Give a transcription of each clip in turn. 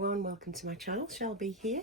everyone, welcome to my channel. Shelby here,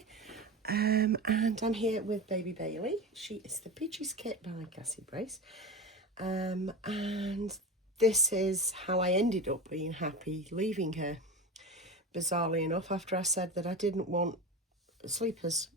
and I'm here with baby Bailey. She is the Peaches Kit by Cassie Brace, and this is how I ended up being happy leaving her, bizarrely enough, after I said that I didn't want sleepers.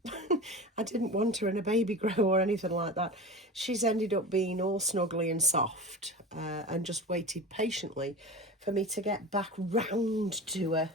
I didn't want her in a baby grow or anything like that. She's ended up being all snuggly and soft, and just waited patiently for me to get back round to her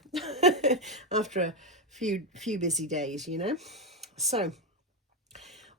after a few busy days, you know. So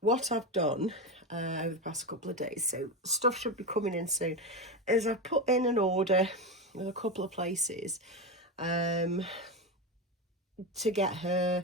what I've done over the past couple of days, so stuff should be coming in soon, is I've put in an order with a couple of places to get her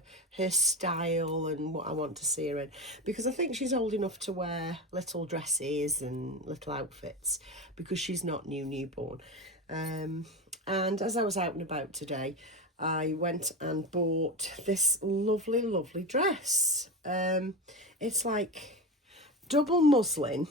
style and what I want to see her in, because I think she's old enough to wear little dresses and little outfits, because she's not newborn. And as I was out and about today, I went and bought this lovely dress. It's like double muslin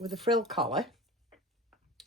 with a frill collar,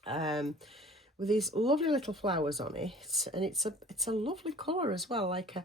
with these lovely little flowers on it, and it's a lovely colour as well, like an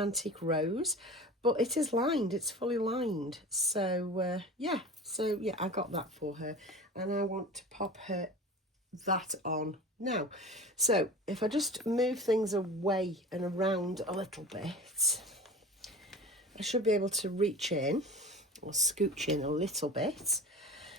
antique rose, but it is lined, it's fully lined. So yeah, I got that for her, and I want to pop her that on now. So if I just move things away and around a little bit, I should be able to reach in or scooch in a little bit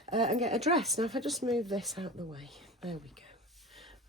and get a dress. Now if I just move this out the way, there we go,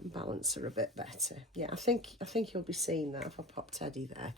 and balance her a bit better. Yeah, I think you'll be seeing that if I pop Teddy there,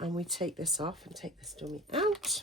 and we take this off and take this dummy out.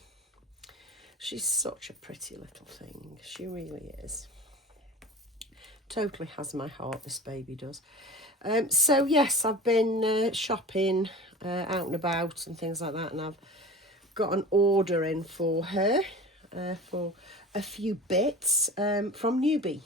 She's such a pretty little thing, she really is. Totally has my heart, this baby does. So yes, I've been shopping out and about and things like that, and I've got an order in for her for a few bits from Newbie.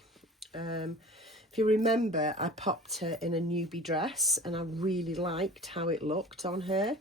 If you remember, I popped her in a Newbie dress and I really liked how it looked on her.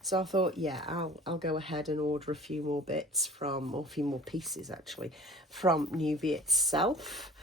So I thought, yeah, I'll go ahead and order a few more bits from, or a few more pieces actually, from Newbie itself.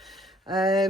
I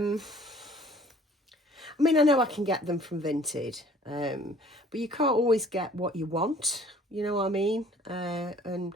mean, I know I can get them from Vinted, but you can't always get what you want, you know what I mean, and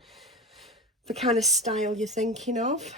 the kind of style you're thinking of.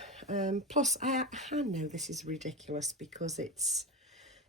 Plus, I know this is ridiculous because it's,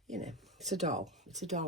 you know, it's a doll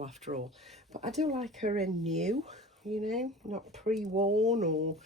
after all, but I do like her in new, you know, not pre-worn or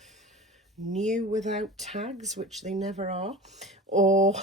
new without tags, which they never are, or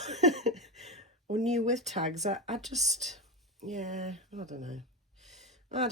or new with tags. I just, yeah, I don't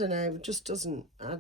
know, it just doesn't, I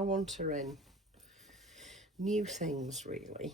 want her in new things, really.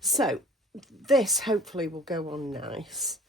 So this hopefully will go on nice.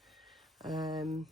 Like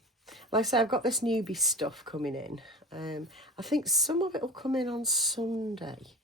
I say, I've got this Newbie stuff coming in. I think some of it will come in on Sunday.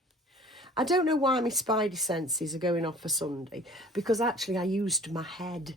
I don't know why my spidey senses are going off for Sunday, because actually I used my head.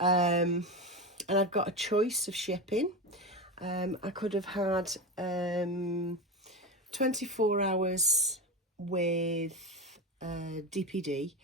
And I've got a choice of shipping. I could have had 24 hours with DPD,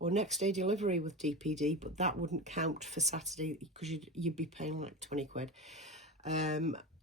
or next day delivery with DPD, but that wouldn't count for Saturday because you'd be paying like 20 quid.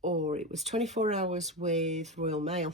Or it was 24 hours with Royal Mail,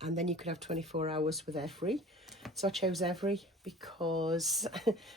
and then you could have 24 hours with Every. So I chose Every because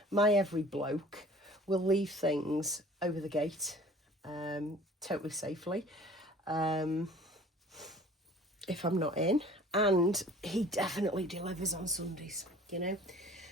my Every bloke will leave things over the gate totally safely if I'm not in, and he definitely delivers on Sundays, you know.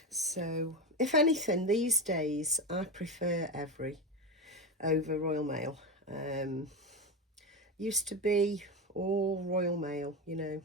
So if anything, these days I prefer Every over Royal Mail. Used to be all Royal Mail, you know,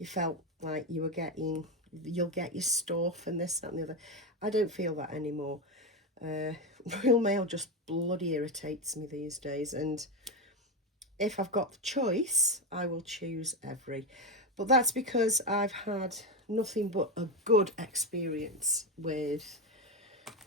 you felt like you were getting, you'll get your stuff and this, that and the other. I don't feel that anymore. Royal Mail just bloody irritates me these days, and if I've got the choice, I will choose Every. But that's because I've had nothing but a good experience with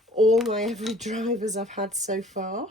all my Every drivers I've had so far.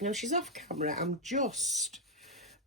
Now she's off camera, I'm just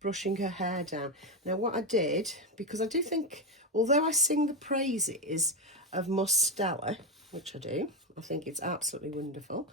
brushing her hair down. Now what I did, because I do think, although I sing the praises of Mustela, which I do, I think it's absolutely wonderful,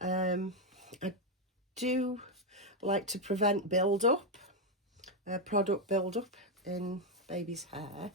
I do like to prevent build-up, product build-up in baby's hair.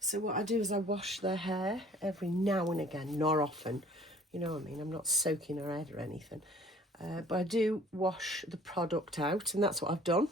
So what I do is I wash their hair every now and again, not often. You know what I mean? I'm not soaking her head or anything. But I do wash the product out, and that's what I've done.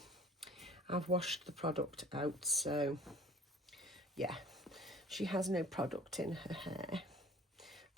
I've washed the product out, so yeah, she has no product in her hair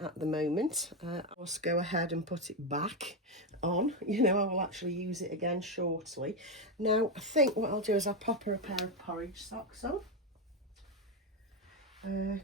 at the moment. I'll just go ahead and put it back on. You know, I will actually use it again shortly. Now, I think what I'll do is I'll pop her a pair of porridge socks on.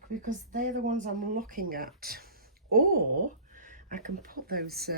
Because they're the ones I'm looking at. Or I can put those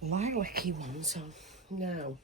lilac-y ones on. Now,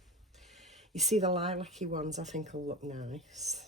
you see the lilac-y ones I think will look nice.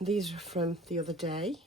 These are from the other day.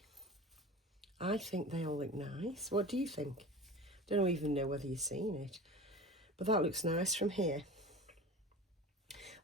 I think they all look nice. What do you think? Don't even know whether you've seen it. But that looks nice from here.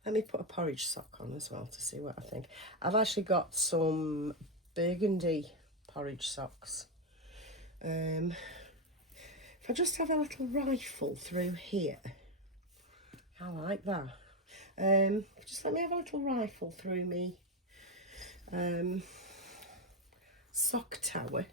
Let me put a porridge sock on as well to see what I think. I've actually got some burgundy porridge socks. If I just have a little rifle through here. I like that. Just let me have a little rifle through me sock tower.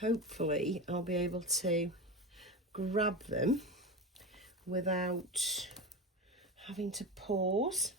Hopefully I'll be able to grab them without having to pause,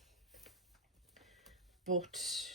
but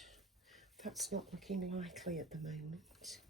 that's not looking likely at the moment.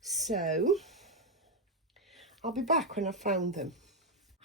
So I'll be back when I've found them.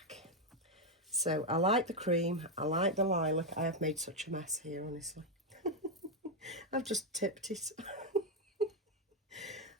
Okay. So I like the cream, I like the lilac. I have made such a mess here, honestly. I've just tipped it.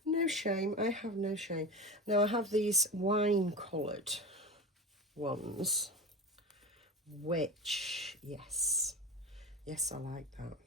No shame, I have no shame. Now I have these wine coloured ones, which, yes, I like that.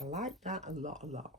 I like that a lot.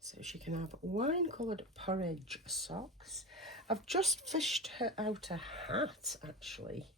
So she can have wine coloured porridge socks. I've just fished her out a hat, actually,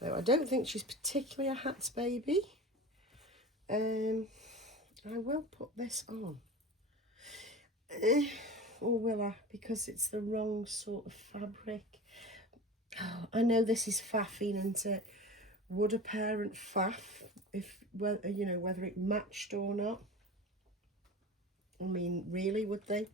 though I don't think she's particularly a hat baby. I will put this on. Or will I? Because it's the wrong sort of fabric. Oh, I know this is faffing, isn't it? Would a parent faff if, well, you know, whether it matched or not? I mean, really, would they?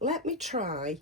Let me try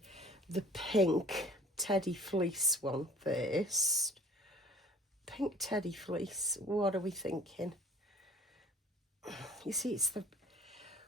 the pink teddy fleece one first. Pink teddy fleece. What are we thinking? You see, it's the...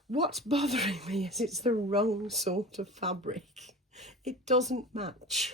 What's bothering me is it's the wrong sort of fabric. It doesn't match.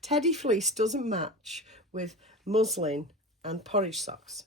Teddy fleece doesn't match with muslin and porridge socks.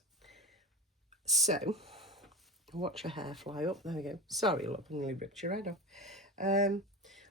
So, watch your hair fly up. There we go. Sorry, look, I nearly ripped your head off.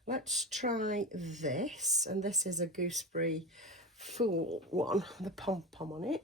Let's try this. And this is a gooseberry fool one, the pom-pom on it.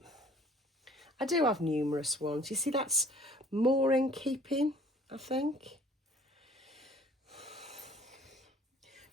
I do have numerous ones. You see, that's more in keeping, I think.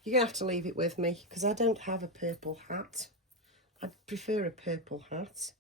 You're going to have to leave it with me because I don't have a purple hat. I'd prefer a purple hat.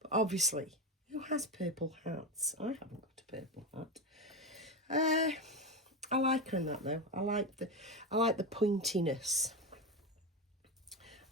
But obviously, who has purple hats? I haven't got a purple hat. I like her in that though. I like the pointiness.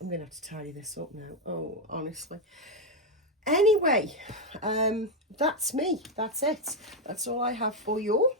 I'm going to have to tidy this up now. Oh, honestly. Anyway, that's me. That's it. That's all I have for you.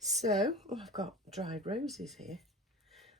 So, oh, I've got dried roses here.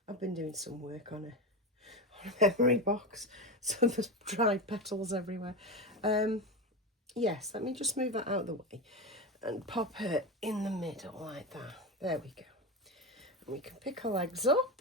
I've been doing some work on a memory box, so there's dried petals everywhere. Yes, let me just move that out of the way and pop her in the middle like that. There we go. And we can pick her legs up.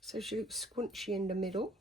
So she looks squunchy in the middle.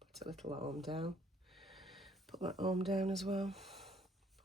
Put a little arm down. Put that arm down as well.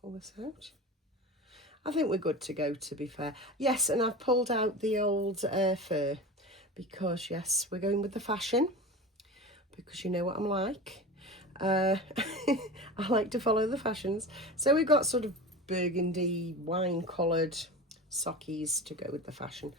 Pull this out. I think we're good to go, to be fair. Yes, and I've pulled out the old fur because, yes, we're going with the fashion because you know what I'm like. I like to follow the fashions. So we've got sort of burgundy, wine-coloured sockies to go with the fashion.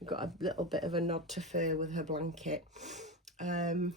We've got a little bit of a nod to fur with her blanket. I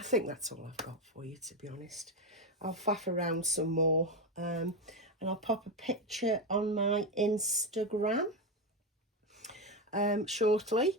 think that's all I've got for you, to be honest. I'll faff around some more and I'll pop a picture on my Instagram shortly.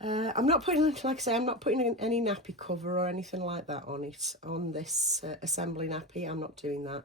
I'm not putting, like I say, I'm not putting any nappy cover or anything like that on it, on this assembly nappy. I'm not doing that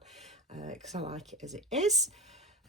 because I like it as it is.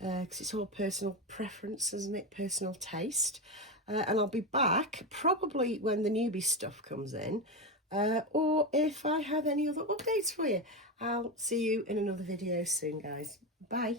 because it's all personal preference, isn't it? Personal taste. And I'll be back probably when the newbie stuff comes in, or if I have any other updates for you. I'll see you in another video soon, guys. Bye.